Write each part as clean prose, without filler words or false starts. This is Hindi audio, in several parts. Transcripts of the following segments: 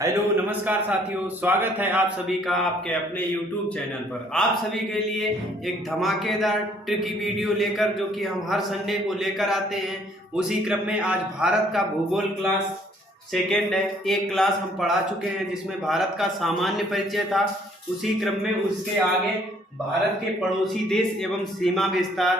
हेलो नमस्कार साथियों, स्वागत है आप सभी का आपके अपने YouTube चैनल पर। आप सभी के लिए एक धमाकेदार ट्रिकी वीडियो लेकर जो कि हम हर संडे को लेकर आते हैं। उसी क्रम में आज भारत का भूगोल क्लास सेकेंड है। एक क्लास हम पढ़ा चुके हैं जिसमें भारत का सामान्य परिचय था। उसी क्रम में उसके आगे भारत के पड़ोसी देश एवं सीमा विस्तार,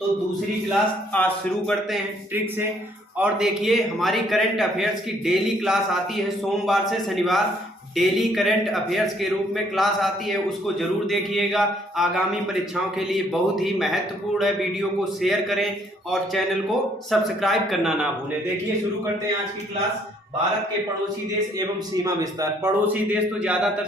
तो दूसरी क्लास आज शुरू करते हैं ट्रिक से। और देखिए, हमारी करंट अफेयर्स की डेली क्लास आती है सोमवार से शनिवार। डेली करंट अफेयर्स के रूप में क्लास आती है, उसको जरूर देखिएगा। आगामी परीक्षाओं के लिए बहुत ही महत्वपूर्ण है। वीडियो को शेयर करें और चैनल को सब्सक्राइब करना ना भूलें। देखिए, शुरू करते हैं आज की क्लास। भारत के पड़ोसी देश एवं सीमा विस्तार। पड़ोसी देश तो ज्यादातर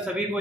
सभी को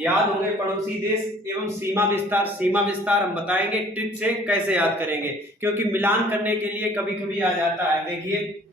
याद होंगे, पड़ोसी देश एवं सीमा विस्तार। सीमा विस्तार हम बताएंगे ट्रिक से कैसे याद करेंगे, क्योंकि मिलान करने के लिए कभी कभी आ जाता है। देखिए,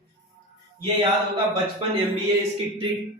ये याद होगा बचपन एमबीए, इसकी ट्रिक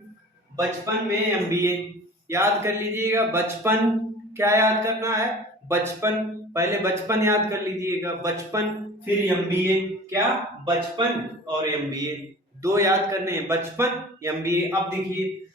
बचपन में एमबीए याद कर लीजिएगा। बचपन क्या याद करना है? बचपन, पहले बचपन याद कर लीजिएगा, बचपन, फिर एमबीए। क्या? बचपन और एमबीए दो याद करने हैं, बचपन एमबीए। अब देखिए,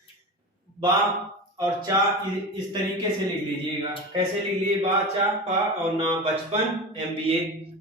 बा और चा इस तरीके से लिख लीजिएगा। कैसे लिख लिए? बा, चा, पा और ना, बचपन एमबीए।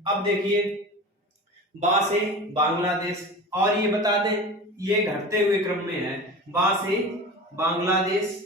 अब देखिए, बा से बांग्लादेश, और ये बता दें ये घटते हुए क्रम में है। बा से बांग्लादेश,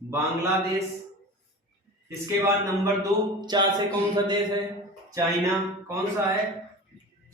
बांग्लादेश। इसके बाद नंबर 2, चा से कौन सा देश है? चाइना। कौन सा है?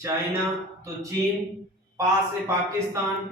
चाइना, तो चीन। पा से पाकिस्तान,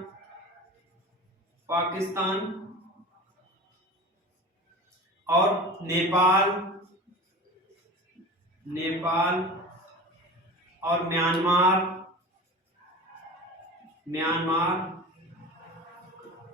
पाकिस्तान। और नेपाल, नेपाल। और म्यांमार, म्यांमार।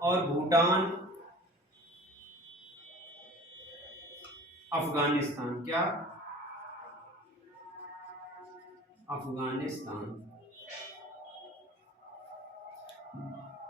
और भूटान, अफगानिस्तान। क्या? अफगानिस्तान।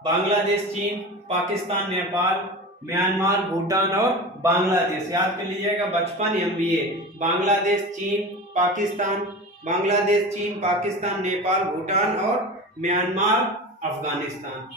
बांग्लादेश, चीन, पाकिस्तान, नेपाल, म्यांमार, भूटान और बांग्लादेश याद कर लीजिएगा। बचपन एमबीए। बांग्लादेश, चीन, पाकिस्तान, बांग्लादेश, चीन, पाकिस्तान, नेपाल, भूटान और म्यांमार, अफगानिस्तान।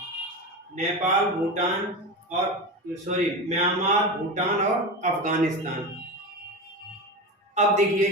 नेपाल, भूटान और म्यांमार, भूटान और अफगानिस्तान। अब देखिए,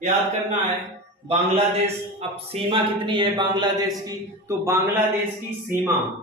याद करना है बांग्लादेश। अब सीमा कितनी है बांग्लादेश की? तो बांग्लादेश की सीमा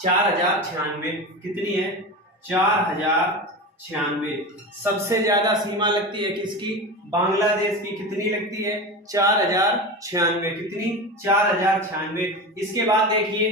4096। कितनी है? 4096। सबसे ज्यादा सीमा लगती है किसकी? बांग्लादेश की। कितनी लगती है? 4096। कितनी? 4096। इसके बाद देखिए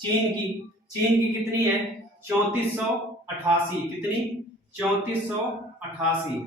चीन की। चीन की कितनी है? 3488। कितनी? 3488,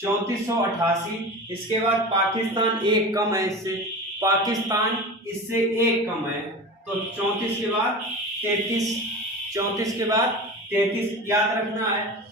3488। इसके बाद पाकिस्तान एक कम है इससे, पाकिस्तान इससे एक कम है, तो 34 के बाद 33, 34 के बाद 33 याद रखना है।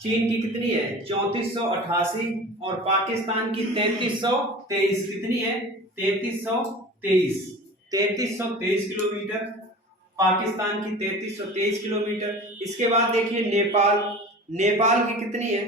चीन की कितनी है? 3488 और पाकिस्तान की 3323। कितनी है? 3323, 3323 किलोमीटर। पाकिस्तान की 3323 किलोमीटर। इसके बाद देखिए नेपाल। नेपाल की कितनी है?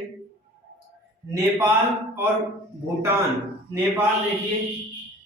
नेपाल और भूटान। नेपाल देखिए,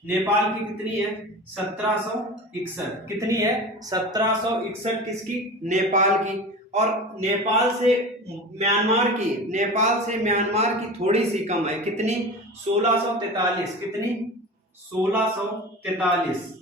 नेपाल की कितनी है? 1761। कितनी है? 1761 किसकी? नेपाल की। और नेपाल से म्यांमार की, नेपाल से म्यांमार की थोड़ी सी कम है। कितनी? 1643। कितनी? 1643,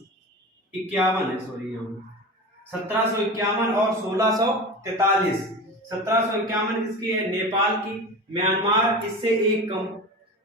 51 है, सॉरी, यहाँ 1751 और 1643। 1751 किसकी है? नेपाल की। म्यांमार इससे एक कम,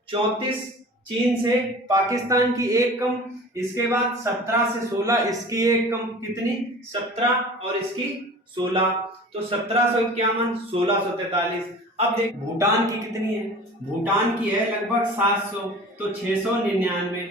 34। चीन से पाकिस्तान की एक कम। इसके बाद 17 से 16 इसकी एक कम। कितनी? 17 और इसकी 16, तो 1751, 1643। अब देख भूटान की कितनी है? भूटान की है लगभग 700, तो 699।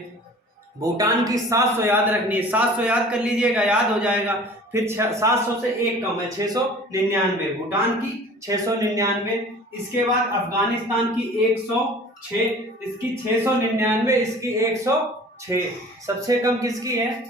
भूटान की 700 याद रखनी है, 700 याद कर लीजिएगा, याद हो जाएगा। फिर 700 से एक कम है, 699। भूटान की 699। इसके बाद अफगानिस्तान की 106, इसकी 699, इसकी 106। सबसे कम किसकी है?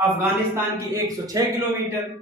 अफगानिस्तान की 106 किलोमीटर।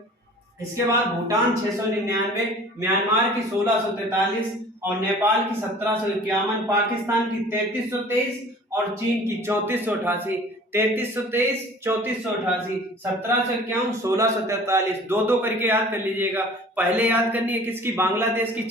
इसके बाद भूटान 699, म्यांमार की 1643 और नेपाल की 1751, पाकिस्तान की 3323 और चीन की 3488। 3323, 3488, 1751, 1643, दो दो करके याद कर लीजिएगा। पहले याद करनी है किसकी, बांग्लादेश की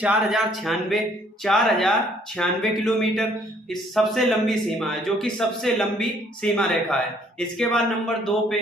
4096 किलोमीटर इस सबसे लंबी सीमा है, जो कि सबसे लंबी सीमा रेखा है। इसके बाद नंबर दो पे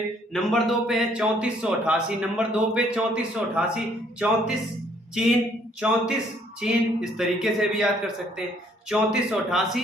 है 3488, नंबर दो पे 3488, 34 चीन, इस तरीके से भी याद कर सकते हैं 3488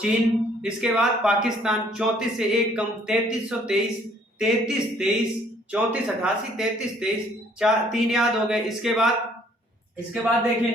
चीन। इसके बाद पाकिस्तान 34 से एक कम 3323, 3323, 3488, 3323, चार तीन याद हो गए। इसके बाद देखिए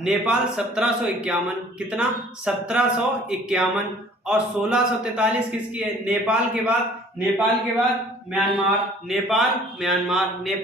नेपाल 1751, कितना 1751, और 1643 किसकी है, नेपाल के बाद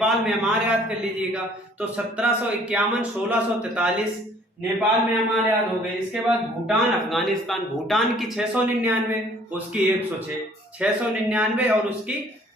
म्यांमार याद कर लीजिएगा। तो 1751, 1643 नेपाल म्यांमार याद हो गए। इसके बाद भूटान अफगानिस्तान, भूटान की 699, उसकी 106, 699 और उसकी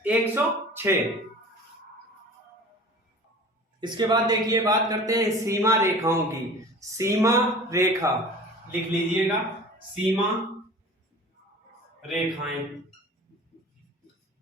106। इसके बाद देखिए बात करते हैं सीमा रेखाओं की। सीमा रेखा लिख लीजिएगा, सीमा रेखाएं,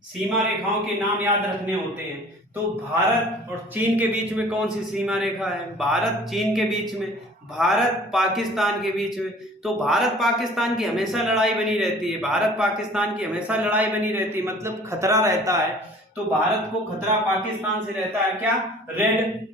सीमा रेखाओं के नाम याद रखने होते हैं। तो भारत और चीन के बीच में कौन सी सीमा रेखा है, भारत चीन के बीच में, भारत पाकिस्तान के बीच में। तो भारत पाकिस्तान की हमेशा लड़ाई बनी रहती है, भारत पाकिस्तान की हमेशा लड़ाई बनी रहती है, मतलब खतरा रहता है। तो भारत को खतरा पाकिस्तान से रहता है, क्या, रेड,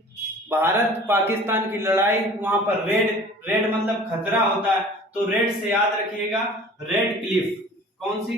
भारत पाकिस्तान की लड़ाई, वहां पर रेड मतलब खतरा होता है। तो रेड से याद रखिएगा, रेड क्लिफ, कौन सी,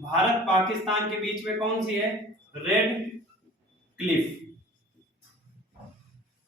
भारत पाकिस्तान के बीच में कौन सी है, रेड क्लिफ,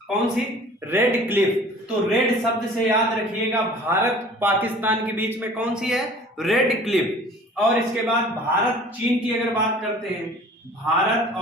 कौन सी, रेड क्लिफ। तो रेड शब्द से याद रखिएगा, भारत पाकिस्तान के बीच में कौन सी है, रेड क्लिफ। और इसके बाद भारत चीन की अगर बात करते हैं, भारत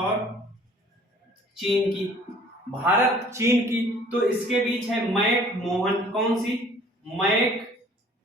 चीन की, तो इसके बीच है मैक मोहन, कौन सी, मैक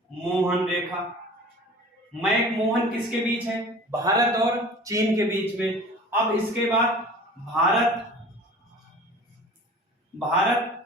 मोहन रेखा। मैक मोहन किसके बीच है, भारत और चीन के बीच में। अब इसके बाद भारत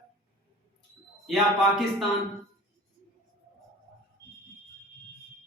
या पाकिस्तान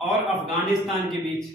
और अफगानिस्तान के बीच,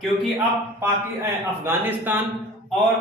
क्योंकि अब अफगानिस्तान और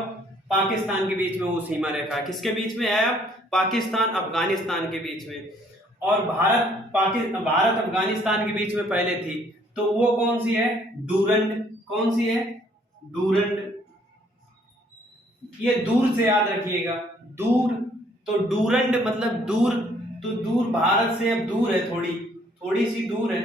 पाकिस्तान के बीच में वो सीमा रेखा है, किसके बीच में है, अब पाकिस्तान अफगानिस्तान के बीच में। और भारत अफगानिस्तान के बीच में पहले थी, तो वो कौन सी है, डूरंड, कौन सी है, डूरंड। ये दूर से याद रखिएगा, दूर, तो डूरंड मतलब दूर, तो दूर भारत से अब दूर है, थोड़ी सी दूर है,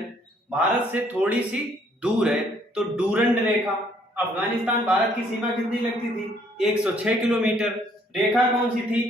भारत से थोड़ी सी दूर है, तो डूरंड रेखा। अफगानिस्तान भारत की सीमा कितनी लगती थी, 106 किलोमीटर। रेखा कौन सी थी,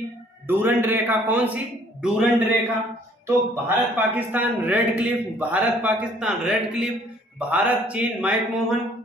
डूरंड रेखा, कौन सी, डूरंड रेखा। तो Bharat Pakistan red Cliff, Bharat Pakistan red Cliff, Bharat चीन मैक मोहन।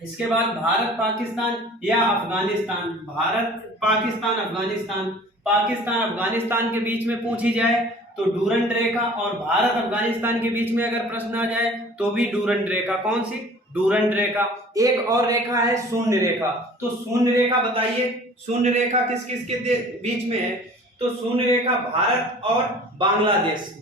इसके बाद भारत पाकिस्तान या अफगानिस्तान, भारत पाकिस्तान अफगानिस्तान, पाकिस्तान अफगानिस्तान के बीच में पूछी जाए तो डूरंड रेखा, और भारत अफगानिस्तान के बीच में अगर प्रश्न आ जाए तो भी डूरंड रेखा, कौन सी, डूरंड रेखा। एक और रेखा है शून्य रेखा, तो शून्य रेखा बताइए, शून्य रेखा किस किस के बीच में है, तो शून्य रेखा भारत और बांग्लादेश,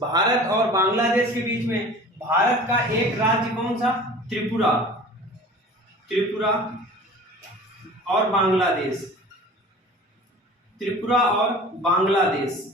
भारत और बांग्लादेश के बीच में। भारत का एक राज्य कौन सा, त्रिपुरा, त्रिपुरा और बांग्लादेश, त्रिपुरा और बांग्लादेश,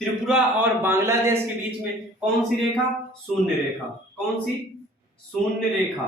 त्रिपुरा और बांग्लादेश के बीच में कौन सी रेखा, शून्य रेखा, कौन सी, शून्य रेखा।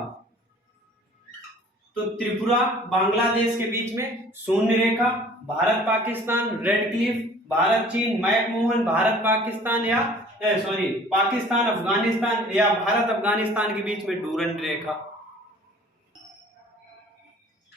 तो त्रिपुरा बांग्लादेश के बीच में शून्य रेखा, भारत पाकिस्तान रेड क्लिफ, भारत चीन मैक मोहन, भारत पाकिस्तान या पाकिस्तान अफगानिस्तान या भारत अफगानिस्तान के बीच में डूरंड रेखा।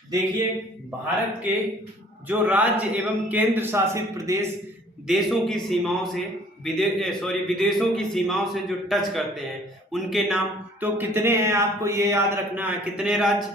देखिए भारत के जो राज्य एवं केंद्र शासित प्रदेश देशों की सीमाओं से विदेशों की सीमाओं से जो टच करते हैं उनके नाम तो कितने हैं, आपको ये याद रखना है, कितने राज्य,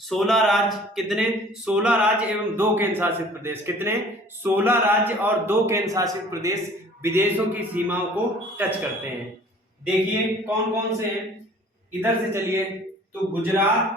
16 राज्य, कितने, 16 राज्य एवं 2 केंद्र शासित प्रदेश, कितने, 16 राज्य और 2 केंद्र शासित प्रदेश विदेशों की सीमाओं को टच करते हैं। देखिए कौन कौन से हैं, इधर से चलिए तो गुजरात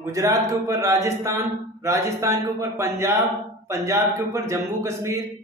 के ऊपर राजस्थान के ऊपर पंजाब के ऊपर जम्मू कश्मीर,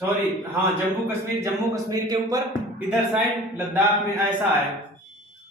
सॉरी हाँ जम्मू कश्मीर के ऊपर इधर साइड लद्दाख में ऐसा है,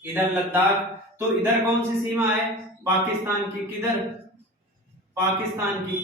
इधर लद्दाख। तो इधर कौन सी सीमा है? पाकिस्तान की। किधर? पाकिस्तान की।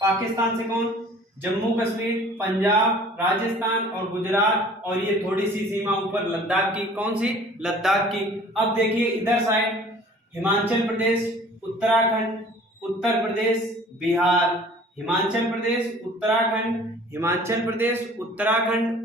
पाकिस्तान से कौन? जम्मू कश्मीर, पंजाब, राजस्थान और गुजरात, और ये थोड़ी सी सीमा ऊपर लद्दाख की। कौन सी? लद्दाख की। अब देखिए इधर साइड हिमाचल प्रदेश, उत्तराखंड, उत्तर प्रदेश, बिहार, हिमाचल प्रदेश, उत्तराखंड,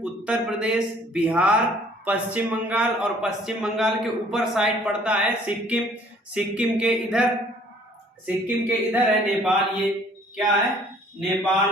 उत्तर प्रदेश, बिहार, पश्चिम बंगाल, और पश्चिम बंगाल के ऊपर साइड पड़ता है सिक्किम। सिक्किम के इधर है नेपाल। ये क्या है? नेपाल।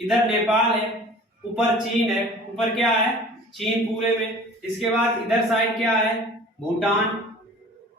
इधर नेपाल है, ऊपर चीन है। ऊपर क्या है? चीन पूरे में। इसके बाद इधर साइड क्या है? भूटान।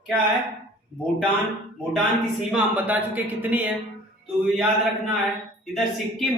क्या है? भूटान की सीमा हम बता चुके कितनी है, तो याद रखना है। इधर सिक्किम,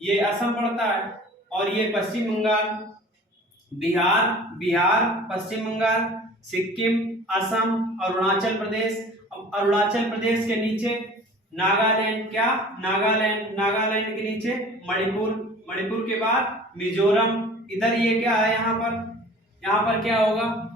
ये असम पड़ता है, और ये पश्चिम बंगाल। बिहार, पश्चिम बंगाल, सिक्किम, असम, अरुणाचल प्रदेश। अब अरुणाचल प्रदेश के नीचे नागालैंड। क्या? नागालैंड के नीचे मणिपुर के बाद मिजोरम। इधर ये क्या है? यहाँ पर क्या होगा?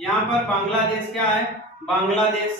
यहाँ पर बांग्लादेश। क्या है? बांग्लादेश।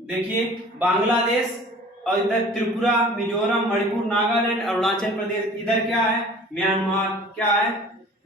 देखिए बांग्लादेश, और इधर त्रिपुरा, मिजोरम, मणिपुर, नागालैंड, अरुणाचल प्रदेश। इधर क्या है? म्यांमार। क्या है?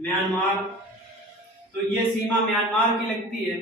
म्यांमार। तो ये सीमा म्यांमार की लगती है।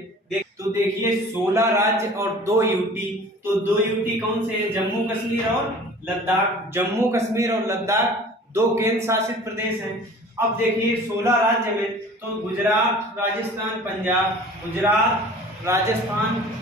तो देखिए 16 राज्य और 2 यूटी। तो 2 यूटी कौन से हैं? जम्मू कश्मीर और लद्दाख। जम्मू कश्मीर और लद्दाख 2 केंद्र शासित प्रदेश हैं। अब देखिए 16 राज्य में तो गुजरात, राजस्थान,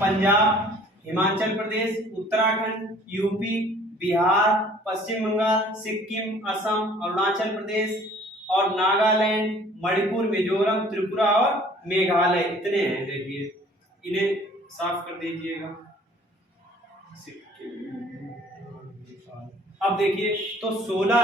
पंजाब, हिमाचल प्रदेश, उत्तराखंड, यूपी, बिहार, पश्चिम बंगाल, सिक्किम, असम, अरुणाचल प्रदेश और नागालैंड, मणिपुर, मिजोरम, त्रिपुरा और मेघालय। इतने हैं। देखिए इन्हें साफ कर दीजिएगा। अब देखिए तो 16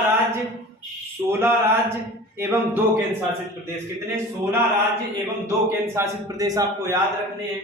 राज्य एवं 2 केंद्र शासित प्रदेश। कितने? 16 राज्य एवं 2 केंद्र शासित प्रदेश आपको याद रखने हैं।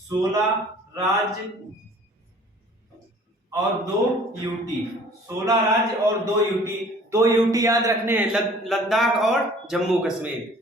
16 राज्य और 2 यूटी। 16 राज्य और 2 यूटी। 2 यूटी याद रखने हैं, लद्दाख और जम्मू कश्मीर।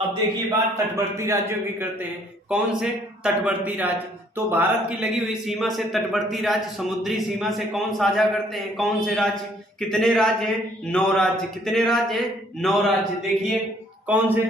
अब देखिए बात तटवर्ती राज्यों की करते हैं। कौन से? तटवर्ती राज्य। तो भारत की लगी हुई सीमा से तटवर्ती राज्य समुद्री सीमा से कौन साझा करते हैं? कौन से राज्य? कितने राज्य हैं? 9 राज्य। कितने राज्य हैं? 9 राज्य। देखिए कौन से?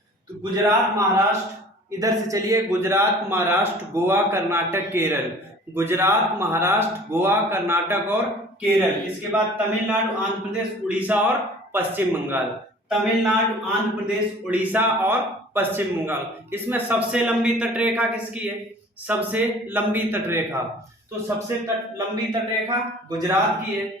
तो गुजरात, महाराष्ट्र। इधर से चलिए गुजरात, महाराष्ट्र, गोवा, कर्नाटक, केरल। गुजरात, महाराष्ट्र, गोवा, कर्नाटक और केरल। इसके बाद तमिलनाडु, आंध्र प्रदेश, उड़ीसा और पश्चिम बंगाल। तमिलनाडु, आंध्र प्रदेश, उड़ीसा और पश्चिम बंगाल। इसमें सबसे लंबी तटरेखा किसकी है? सबसे लंबी तटरेखा। तो सबसे लंबी तटरेखा गुजरात की है।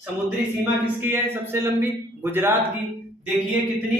समुद्री सीमा किसकी है सबसे लंबी? गुजरात की। देखिए कितनी,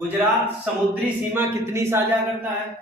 गुजरात समुद्री सीमा कितनी साझा करता है?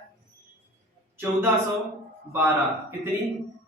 1412। कितनी?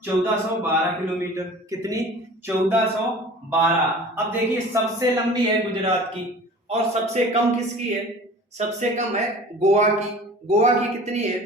1412 किलोमीटर। कितनी? 1412। अब देखिए सबसे लंबी है गुजरात की और सबसे कम किसकी है? सबसे कम है गोवा की। गोवा की कितनी है?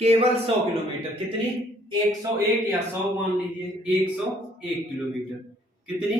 केवल 100 किलोमीटर। कितनी? 101 या 100 मान लीजिए, 101 किलोमीटर। कितनी?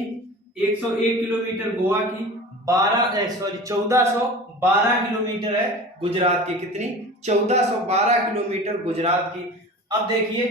101 किलोमीटर गोवा की। 1412 किलोमीटर है गुजरात की। कितनी? 1412 किलोमीटर गुजरात की। अब देखिए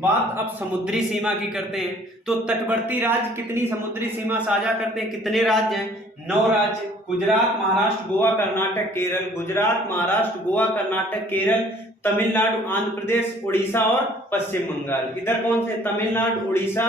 बात अब समुद्री सीमा की करते हैं। तो तटवर्ती राज्य कितनी समुद्री सीमा साझा करते हैं? कितने राज्य हैं? 9 राज्य। गुजरात, महाराष्ट्र, गोवा, कर्नाटक, केरल। गुजरात, महाराष्ट्र, गोवा, कर्नाटक, केरल, तमिलनाडु, आंध्र प्रदेश, उड़ीसा और पश्चिम बंगाल। इधर कौन से? तमिलनाडु, उड़ीसा,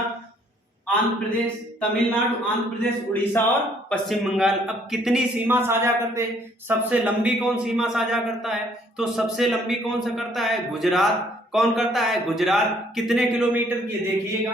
आंध्र प्रदेश, तमिलनाडु, आंध्र प्रदेश, उड़ीसा और पश्चिम बंगाल। अब कितनी सीमा साझा करते हैं? सबसे लंबी कौन सीमा साझा करता है? तो सबसे लंबी कौन सा करता है? गुजरात। कौन करता है? गुजरात। कितने किलोमीटर की? देखिएगा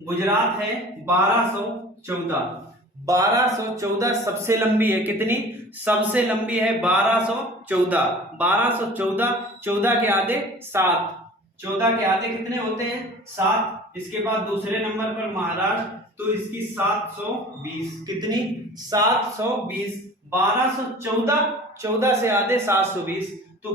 गुजरात है 1214 सबसे लंबी है। कितनी? सबसे लंबी है 1214। 14 के आधे 7। 14 के आधे कितने होते हैं? 7। इसके बाद दूसरे नंबर पर महाराष्ट्र, तो इसकी 720। कितनी? 720। 1214, 14 से आधे 720, तो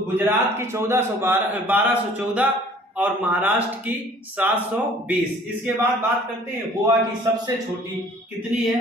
गुजरात की 1214 और महाराष्ट्र की 720। इसके बाद बात करते हैं गोवा की सबसे छोटी, कितनी है?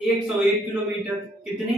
101 किलोमीटर। कितनी?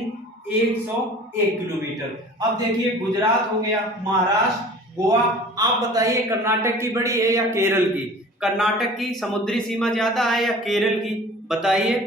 101 किलोमीटर। अब देखिए गुजरात हो गया, महाराष्ट्र, गोवा। आप बताइए कर्नाटक की बड़ी है या केरल की? कर्नाटक की समुद्री सीमा ज्यादा है या केरल की? बताइए।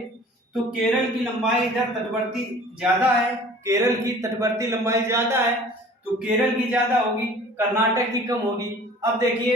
तो केरल की लंबाई इधर तटवर्ती ज्यादा है, केरल की तटवर्ती लंबाई ज्यादा है, तो केरल की ज्यादा होगी, कर्नाटक की कम होगी। अब देखिए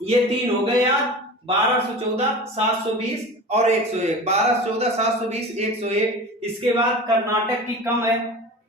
ये तीन हो गए यार, 1214, 720 और 101। 1214, 720, 101। इसके बाद कर्नाटक की कम है,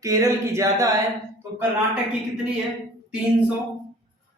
केरल की ज्यादा है, तो कर्नाटक की कितनी है? 300।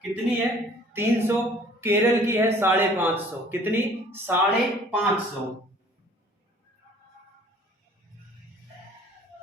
कितनी है? 300। केरल की है 550। कितनी? 550।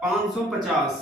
550।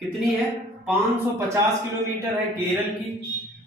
कितनी है? 550 किलोमीटर है केरल की,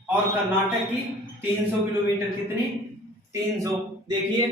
और कर्नाटक की 300 किलोमीटर। कितनी? 300। देखिए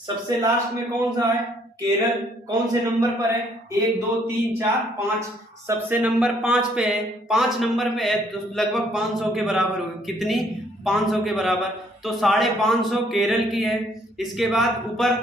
सबसे लास्ट में कौन सा है? केरल। कौन से नंबर पर है? 1 2 3 4 5। सबसे नंबर 5 पे है, 5 नंबर पे है, तो लगभग 500 के बराबर होगी। कितनी? 500 के बराबर। तो 550 केरल की है। इसके बाद ऊपर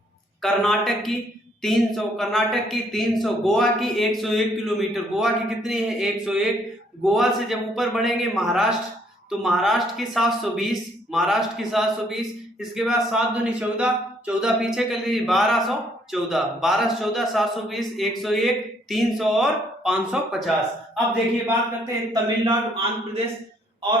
कर्नाटक की 300, कर्नाटक की 300, गोवा की 101 किलोमीटर। गोवा की कितनी है? 101। गोवा से जब ऊपर बढ़ेंगे महाराष्ट्र, तो महाराष्ट्र की 720, महाराष्ट्र की 720। इसके बाद 7 दूनी 14, 14 पीछे कर लीजिए, 1214। 1214, 720, 101, 300 और 550। अब देखिए बात करते हैं तमिलनाडु, आंध्र प्रदेश और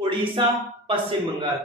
उड़ीसा, पश्चिम बंगाल।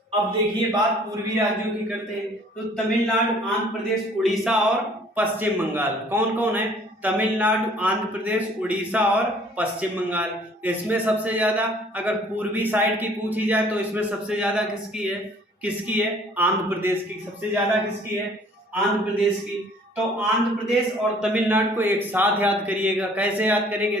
अब देखिए बात पूर्वी राज्यों की करते हैं, तो तमिलनाडु, आंध्र प्रदेश, उड़ीसा और पश्चिम बंगाल। कौन कौन है? तमिलनाडु, आंध्र प्रदेश, उड़ीसा और पश्चिम बंगाल। इसमें सबसे ज्यादा अगर पूर्वी साइड की पूछी जाए तो इसमें सबसे ज्यादा किसकी है? किसकी है? आंध्र प्रदेश की। सबसे ज्यादा किसकी है? आंध्र प्रदेश की। तो आंध्र प्रदेश और तमिलनाडु को एक साथ याद करिएगा। कैसे याद करेंगे?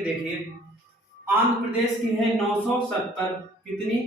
देखिए आंध्र प्रदेश की है 970। कितनी?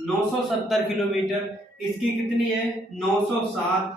970 किलोमीटर। इसकी कितनी है? 907।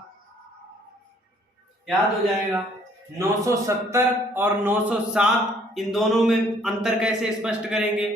याद हो जाएगा। 970 और 907, इन दोनों में अंतर कैसे स्पष्ट करेंगे?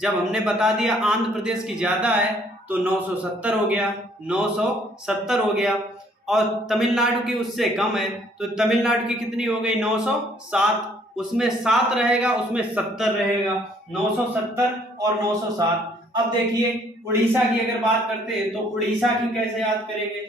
जब हमने बता दिया आंध्र प्रदेश की ज्यादा है तो 970 हो गया, 970 हो गया। और तमिलनाडु की उससे कम है, तो तमिलनाडु की कितनी हो गई? 907। उसमें 7 रहेगा, उसमें 70 रहेगा। 970 और 907। अब देखिए उड़ीसा की अगर बात करते हैं तो उड़ीसा की कैसे याद करेंगे?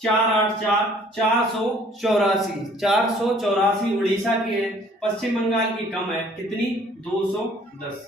484, 484, 484 उड़ीसा की है। पश्चिम बंगाल की कम है, कितनी? 210।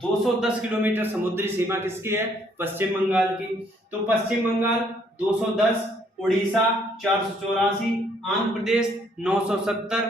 210 किलोमीटर समुद्री सीमा किसकी है? पश्चिम बंगाल की। तो पश्चिम बंगाल 210, उड़ीसा 484, आंध्र प्रदेश 970,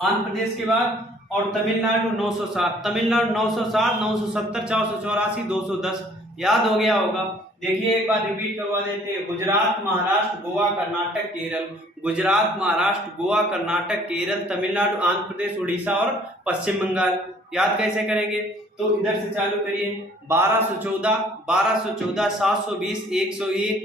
आंध्र प्रदेश के बाद और तमिलनाडु 907। तमिलनाडु 907, 970, 484, 210। याद हो गया होगा। देखिए एक बार रिपीट करवा देते हैं। गुजरात, महाराष्ट्र, गोवा, कर्नाटक, केरल। गुजरात, महाराष्ट्र, गोवा, कर्नाटक, केरल, तमिलनाडु, आंध्र प्रदेश, उड़ीसा और पश्चिम बंगाल। याद कैसे करेंगे? तो इधर से चालू करिए। 1214, 1214, 720, 101,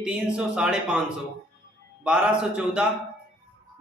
300, 550। 1214,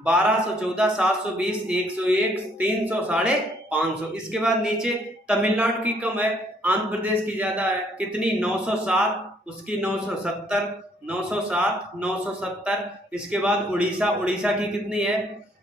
1214, 720, 101, 300, 550। इसके बाद नीचे तमिलनाडु की कम है, आंध्र प्रदेश की ज्यादा है। कितनी? 907, उसकी 970, 907, 970। इसके बाद उड़ीसा, उड़ीसा की कितनी है?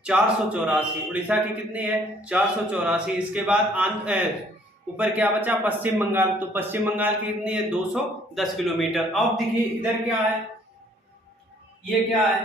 484। उड़ीसा की कितनी है? 484। इसके बाद ऊपर क्या बचा? पश्चिम बंगाल। तो पश्चिम बंगाल की कितनी है? 210 किलोमीटर। अब देखिए इधर क्या है? ये क्या है?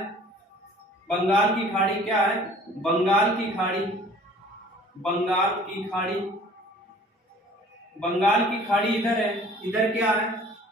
बंगाल की खाड़ी। क्या है? बंगाल की खाड़ी। बंगाल की खाड़ी, बंगाल की खाड़ी इधर है। इधर क्या है?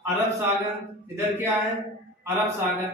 अरब सागर। इधर क्या है? अरब सागर,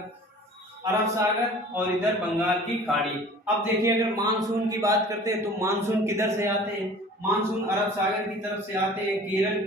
अरब सागर, और इधर बंगाल की खाड़ी। अब देखिए अगर मानसून की बात करते हैं तो मानसून किधर से आते हैं? मानसून अरब सागर की तरफ से आते हैं, केरल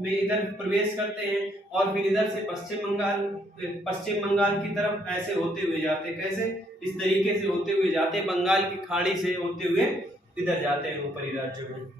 में इधर प्रवेश करते हैं और फिर इधर से पश्चिम बंगाल की तरफ ऐसे होते हुए जाते हैं। कैसे? इस तरीके से होते हुए जाते हैं, बंगाल की खाड़ी से होते हुए इधर जाते हैं ऊपरी राज्यों में।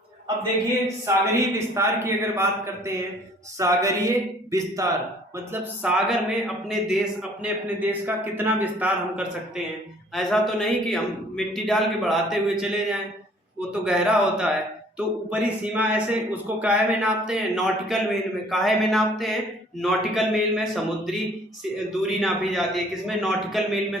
अब देखिए सागरीय विस्तार की अगर बात करते हैं, सागरीय विस्तार मतलब सागर में अपने अपने देश का कितना विस्तार हम कर सकते हैं। ऐसा तो नहीं कि हम मिट्टी डाल के बढ़ाते हुए चले जाएं, वो तो गहरा होता है। तो ऊपरी सीमा ऐसे उसको काहे में नापते हैं, नॉटिकल मील में। काहे में नापते हैं, नॉटिकल मील में समुद्री दूरी नापी जाती है। किसमें, नॉटिकल मील में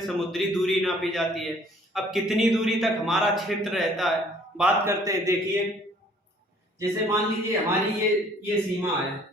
समुद्री दूरी नापी जाती है। अब कितनी दूरी तक हमारा क्षेत्र रहता है, बात करते हैं। देखिए जैसे मान लीजिए हमारी ये सीमा है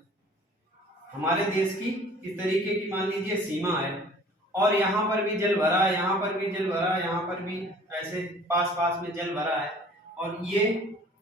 हमारे देश की, इस तरीके की मान लीजिए सीमा है, और यहाँ पर भी जल भरा है, यहाँ पर भी जल भरा है, यहाँ पर भी ऐसे पास पास में जल भरा है, और ये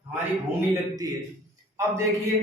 हमारी भूमि लगती है। अब देखिए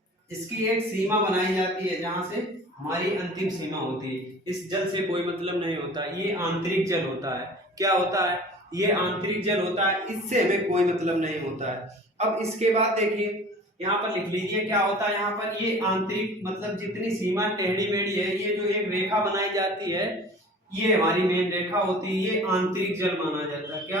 इसकी एक सीमा बनाई जाती है जहाँ से हमारी अंतिम सीमा होती है। इस जल से कोई मतलब नहीं होता, ये आंतरिक जल होता है। क्या होता है, ये आंतरिक जल होता है, इससे हमें कोई मतलब नहीं होता है। अब इसके बाद देखिए यहाँ पर लिख लीजिए क्या होता है, यहाँ पर ये आंतरिक मतलब जितनी सीमा टेढ़ी मेढ़ी है, ये जो एक रेखा बनाई जाती है, ये हमारी मेन रेखा होती है, ये आंतरिक जल माना जाता है। क्या,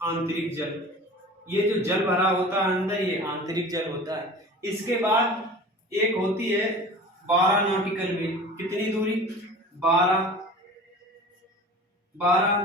आंतरिक जल। ये जो जल भरा होता है अंदर, ये आंतरिक जल होता है। इसके बाद एक होती है 12 नॉटिकल मील। कितनी दूरी, 12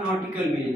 नॉटिकल मील,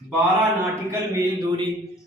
12 नॉटिकल मील दूरी।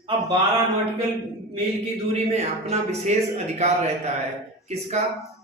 अब 12 नॉटिकल मील की दूरी में अपना विशेष अधिकार रहता है। किसका,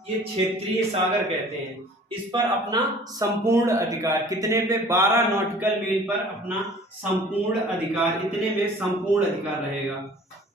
ये क्षेत्रीय सागर कहते हैं। इस पर अपना संपूर्ण अधिकार, कितने पे, 12 नॉटिकल मील पर अपना संपूर्ण अधिकार, इतने में संपूर्ण अधिकार रहेगा,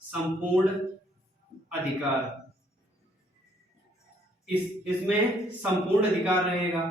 संपूर्ण अधिकार, इसमें संपूर्ण अधिकार रहेगा।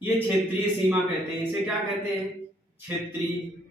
ये क्षेत्रीय सीमा कहते हैं, इसे क्या कहते हैं, क्षेत्रीय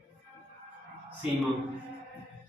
सीमा।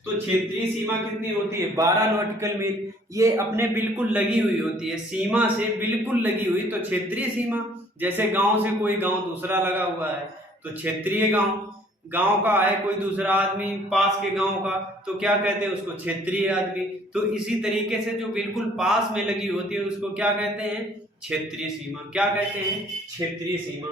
तो क्षेत्रीय सीमा कितनी होती है, 12 नॉटिकल मील। ये अपने बिल्कुल लगी हुई होती है, सीमा से बिल्कुल लगी हुई, तो क्षेत्रीय सीमा। जैसे गांव से कोई गांव दूसरा लगा हुआ है तो क्षेत्रीय गांव का है कोई दूसरा आदमी पास के गांव का, तो क्या कहते हैं उसको, क्षेत्रीय आदमी। तो इसी तरीके से जो बिल्कुल पास में लगी होती है उसको क्या कहते हैं, क्षेत्रीय सीमा। क्या कहते हैं, क्षेत्रीय सीमा।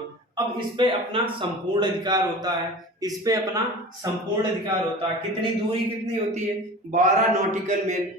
अब इस पे अपना संपूर्ण अधिकार होता है, इस पे अपना संपूर्ण अधिकार होता है। कितनी दूरी कितनी होती है, 12 नॉटिकल मील।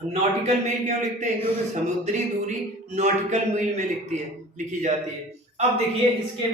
नॉटिकल मील क्यों लिखते हैं, क्योंकि समुद्री दूरी नॉटिकल मील में लिखी जाती है। अब देखिए इसके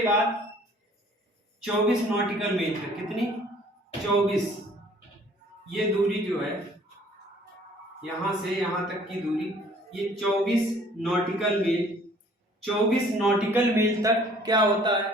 बाद 24 नॉटिकल मील तक, कितनी, 24, ये दूरी जो है यहां से यहां तक की दूरी, ये 24 नॉटिकल मील। 24 नॉटिकल मील तक क्या होता है,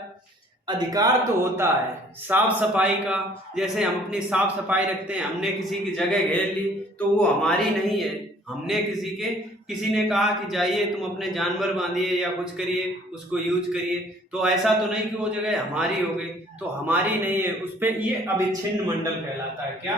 अधिकार तो होता है साफ सफाई का। जैसे हम अपनी साफ सफाई रखते हैं, हमने किसी की जगह घेर ली तो वो हमारी नहीं है, हमने किसी ने कहा कि जाइए तुम अपने जानवर बांधिए या कुछ करिए, उसको यूज करिए, तो ऐसा तो नहीं कि वो जगह हमारी हो गई, तो हमारी नहीं है। उस पे ये अविच्छिन्न मंडल कहलाता है। क्या,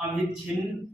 अविच्छिन्न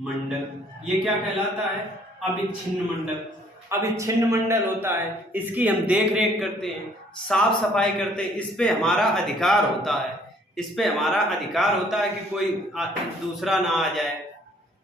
मंडल, ये क्या कहलाता है, अविच्छिन्न मंडल। अविच्छिन्न मंडल होता है, इसकी हम देख रेख करते हैं, साफ सफाई करते हैं, इस पे हमारा अधिकार होता है। इस पे हमारा अधिकार होता है कि कोई दूसरा ना आ जाए,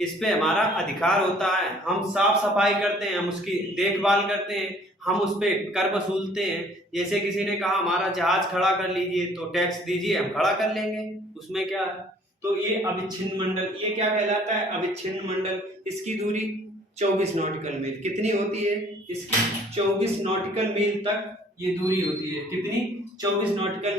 इस पे हमारा अधिकार होता है। हम साफ सफाई करते हैं, हम उसकी देखभाल करते हैं, हम उस पे कर वसूलते हैं। जैसे किसी ने कहा हमारा जहाज खड़ा कर लीजिए तो टैक्स दीजिए, हम खड़ा कर लेंगे, उसमें क्या है। तो ये अविच्छिन्न मंडल, ये क्या कहलाता है, अविच्छिन्न मंडल। इसकी दूरी 24 नॉटिकल मील कितनी होती है, इसकी 24 नॉटिकल मील तक ये दूरी होती है। कितनी, 24 नॉटिकल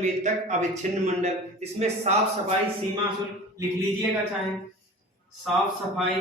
मील तक अविच्छिन्न मंडल। इसमें साफ सफाई सीमा शुल्क लिख लीजिएगा चाहे, साफ सफाई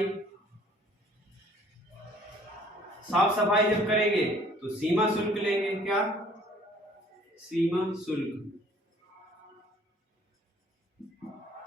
जब करेंगे तो सीमा शुल्क लेंगे। क्या, सीमा शुल्क,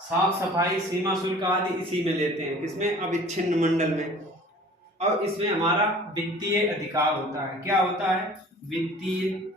साफ सफाई सीमा शुल्क आदि इसी में लेते हैं, किसमें, अविच्छिन्न मंडल में। और इसमें हमारा वित्तीय अधिकार होता है। क्या होता है, वित्तीय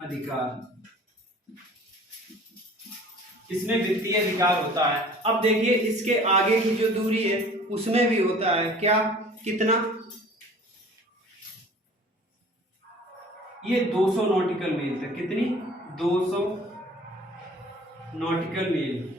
अधिकार, इसमें वित्तीय अधिकार होता है। अब देखिए इसके आगे की जो दूरी है उसमें भी होता है। क्या, कितना, ये 200 नॉटिकल मील तक, कितनी, 200 नॉटिकल मील।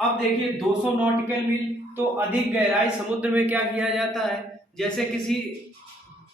अब देखिए 200 नॉटिकल मील तो अधिक गहराई समुद्र में क्या किया जाता है, जैसे किसी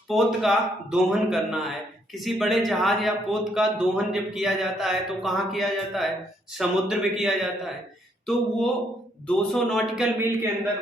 पोत का दोहन करना है, किसी बड़े जहाज या पोत का दोहन जब किया जाता है तो कहाँ किया जाता है, समुद्र में किया जाता है। तो वो 200 नॉटिकल मील के अंदर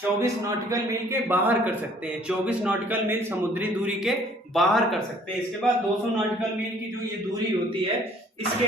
24 नॉटिकल मील के बाहर कर सकते हैं, 24 नॉटिकल मील समुद्री दूरी के बाहर कर सकते हैं। इसके बाद 200 नॉटिकल मील की जो ये दूरी होती है इसके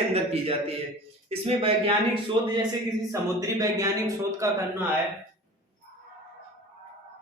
अंदर की जाती है। इसमें वैज्ञानिक शोध, जैसे किसी समुद्री वैज्ञानिक शोध का करना है,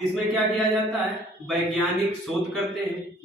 इसमें क्या किया जाता है, वैज्ञानिक शोध करते हैं,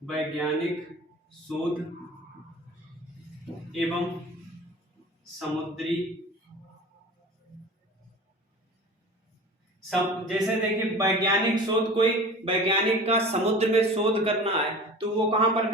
वैज्ञानिक शोध एवं समुद्री जैसे देखिए वैज्ञानिक शोध, कोई वैज्ञानिक का समुद्र में शोध करना है तो वो कहां पर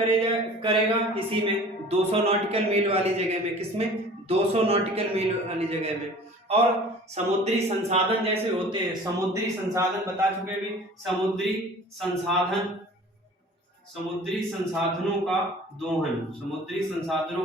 करेगा, इसी में 200 नॉटिकल मील वाली जगह में। किसमें, 200 नॉटिकल मील वाली जगह में। और समुद्री संसाधन जैसे होते हैं, समुद्री संसाधन बता चुके भी, समुद्री संसाधनों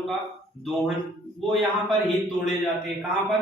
का दोहन, वो यहाँ पर ही तोड़े जाते हैं। कहाँ पर,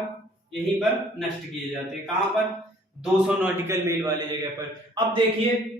यहीं पर नष्ट किए जाते हैं। कहाँ पर, 200 नॉटिकल मील वाली जगह पर। अब देखिए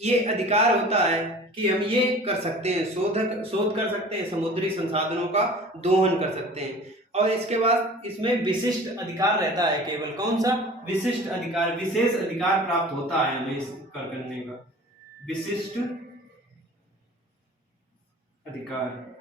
ये अधिकार होता है कि हम ये कर सकते हैं, शोध कर सकते हैं, समुद्री संसाधनों का दोहन कर सकते हैं। और इसके बाद इसमें विशिष्ट अधिकार रहता है, केवल कौन सा, विशिष्ट अधिकार, विशेष अधिकार प्राप्त होता है हमें इस करने का, विशिष्ट अधिकार।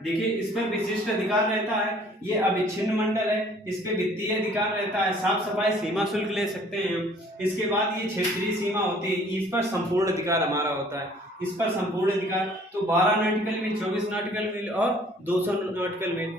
देखिए इसमें विशिष्ट अधिकार रहता है, ये अविच्छिन्न मंडल है, इस पे वित्तीय अधिकार रहता है, साफ सफाई सीमा शुल्क ले सकते हैं हम। इसके बाद ये क्षेत्रीय सीमा होती है, इस पर संपूर्ण अधिकार हमारा होता है, इस पर संपूर्ण अधिकार। तो 12 नॉटिकल मील, 24 नॉटिकल मील और 200 नॉटिकल मील।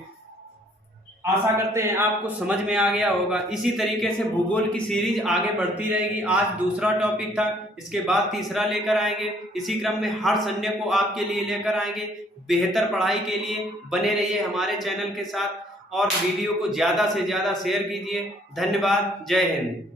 आशा करते हैं आपको समझ में आ गया होगा। इसी तरीके से भूगोल की सीरीज आगे बढ़ती रहेगी। आज दूसरा टॉपिक था, इसके बाद तीसरा लेकर आएंगे। इसी क्रम में हर संडे को आपके लिए लेकर आएंगे। बेहतर पढ़ाई के लिए बने रहिए हमारे चैनल के साथ और वीडियो को ज़्यादा से ज़्यादा शेयर कीजिए। धन्यवाद, जय हिंद।